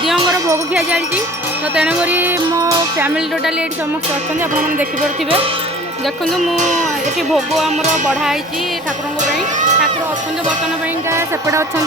दिवंर भोग खिया चलती तो तेणुक मो फैमिली टोटाली ये समस्त अच्छा आपने देखिपे देखो मुझे भोग आमर बढ़ाई ठाकुर ठाकुर अच्छा बर्तन सेपटे अच्छा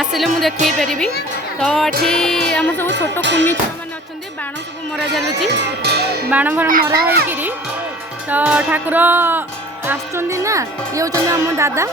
आसिले मुझे देखी पारि तो ये आम सब छोट कुनी छुआ मैंने अच्छा बाण सब मरा चलुची बाण फाण मरा होकर तो ठाकुर आसना ये हूँ आम दादा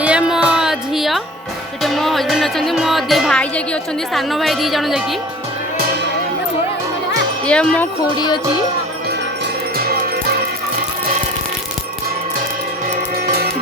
ये मो झी ये मो हजबैंड अच्छा मो दी भाई जाकि अच्छा सान भाई 2 जन जाकि ये मो खुड़ी अच्छी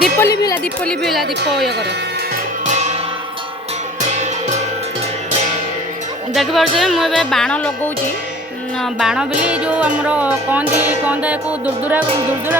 दीपली भी दीप ये कर देखिपे मुझे बाण लगाऊँ बाण बोली जो आमर कहती कहता दुर्दुरा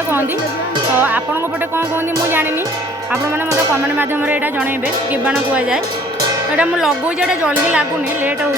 कहती तो आपण पटे कौन कहती मुझे जानी आपण मैंने मतलब कमेंट मध्यम यहाँ जनइबे कि बाण कह जाए यहाँ मुझे लगाऊँ ये जल्दी लगुनि लेट हो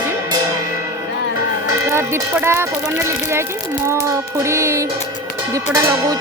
दीपटा पवन लिपि जाए मो खुड़ी दीपटा लगाऊँ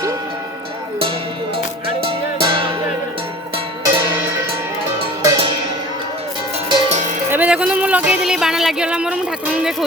एबे देखो मुझे लगे बाण लगिगला मोर मुझे ठाकुर देखा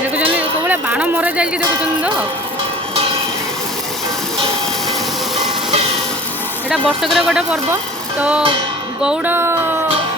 देखुन कौन बाण मरा जाए देखुन तो यहाँ वर्षक गोटे पर्व तो गौड़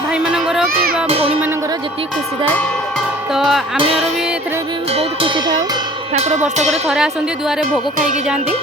भाई मानकर कि भौणी मानकर जी खुशी थाए तो आम भी एथरे भी बहुत खुशी था ठाकुर वर्षक थे आसती दुआरे भोग खाई जाती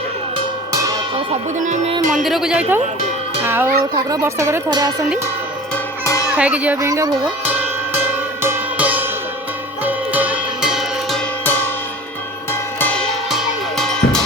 तो सबुदिन आम मंदिर को जाई आ ठाकुर वर्षक थे आसती खाई जावाई भोग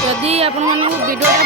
जदि आपण मानक वीडियोटा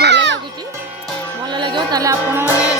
भल लगे ताले आपण मैंने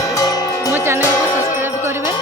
मो चैनल को सब्सक्राइब करेंगे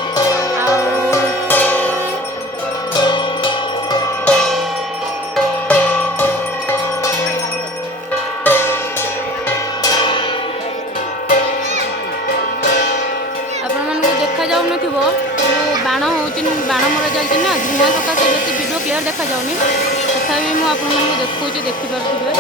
देखा जाऊन बाण हो बाण मरा चलती ना धुआं सकाशे बेस वीडियो क्लीयर देखा जाऊनी तथा मुझे देखा देखिपे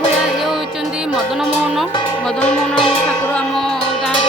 ये होती मदन मोहन ठाकुर आम गाँव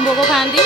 में भोग खाती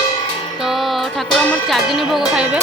तो ठाकुर आम 4 दिन भोग खाइबे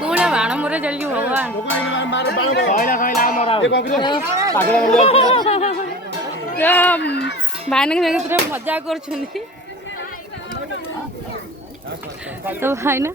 कौन बाण मरा चलती भगवान भाई मजा कर तो भाई ना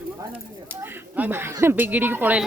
बिगिड़ के पड़े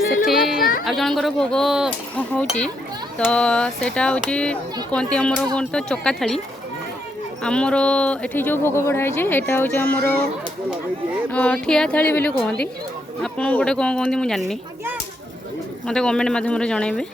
से जनकर भोग हो तो सेटा हूँ कहती आमर कौन तो चक्का थाली आमर एठी जो भोग बढ़ाई यहाँ हूँ आमर ठिया थाली बोली कहती आपड़ गोटे कौन कहती मुझे जानी मत कमेंट मध्यम जनइबे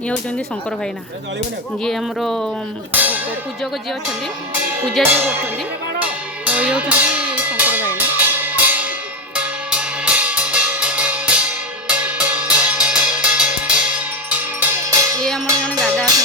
ये होती शंकर भाईना जी आमर पूजक जी अच्छा पूजा जी कर तो ये होती शंकर भाईना ये आम जन दादा अच्छा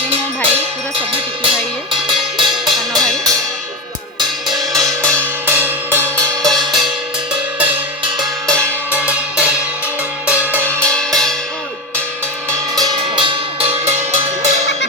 ये मो भाई पूरा सब टिकी भाई है सान भाई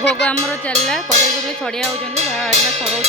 भोग आमर चलला कदे छड़िया होती भाईना छड़ाऊँ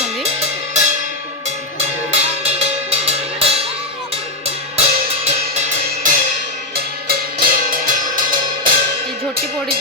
झोटी पड़ी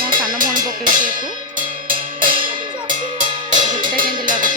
मो सान भौणी पकई झोटीटा केमती लगुच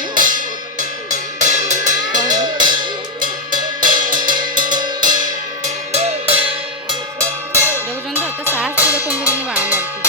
देखुन तो साहस को देखते बाण मार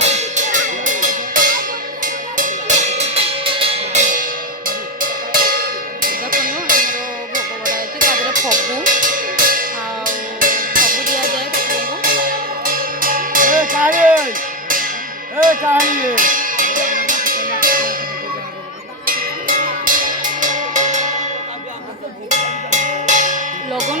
লগন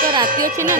तो राति अच्छी ना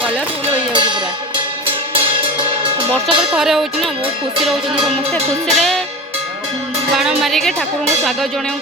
कलरफुल हो जाए पूरा वर्षक थे हो बहुत खुशी रोचे समस्ते खुशी बाण मारिक ठाकुर को स्वागत जनाऊँ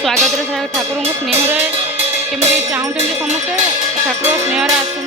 स्वागत ठाकुर को स्नेह केमी चाहते समस्ते ठाकुर स्नेह आसतु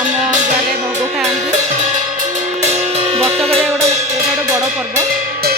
आम द्वारे भोग खाआं वर्षक गोटे बड़ पर्व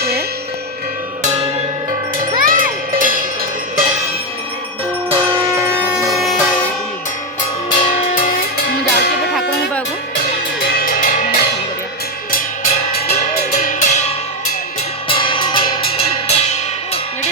हुए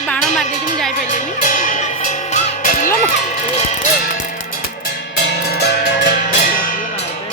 बाण मार मुझे जापारे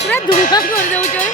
पूरा धुआं कर दे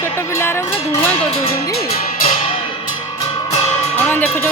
छोट पिलार पूरा धुआं कर दे देखुच तो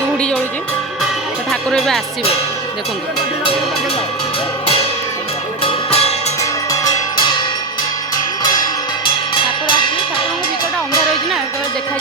दुहड़ी जलुचे तो ठाकुर ए आसवे देखो ठाकुर ठाकुर भितर अंधार रही ना तो देखा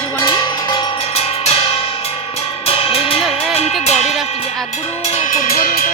एमती गड़ी आगुरी पूर्वर जो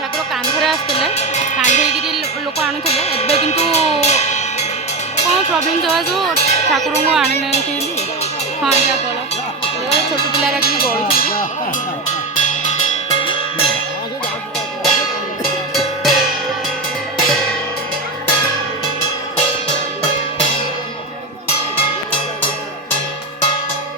ठाकुर कांधरे आसते कांधे लोक आणुले एवं किंतु कौन प्रोब्लेम जवा जो ठाकुर को आनी ना हाँ जा गल छोट पिला गलु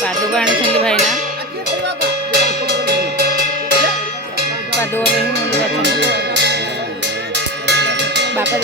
पादुक आनी भाईना पादुक बापा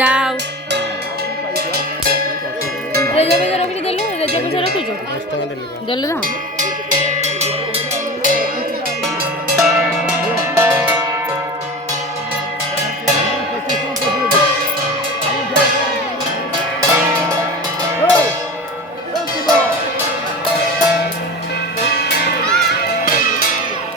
जाओ रेजा पैसा रखी देलु रेजा पैसा रखुचु देलु ना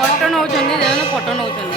पटन होचंदी देखो पटन होचंदी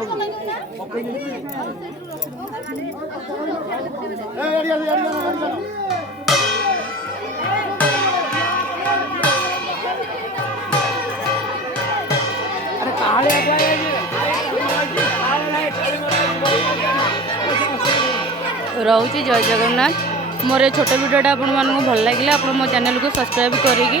रोचे जय जगन्नाथ मोर छोट वीडियोटा आपण मानू भल लगे आप मो चैनल को सब्सक्राइब करी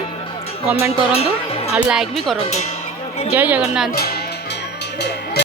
कमेंट करूँ और लाइक भी करूँ जय जगन्नाथ।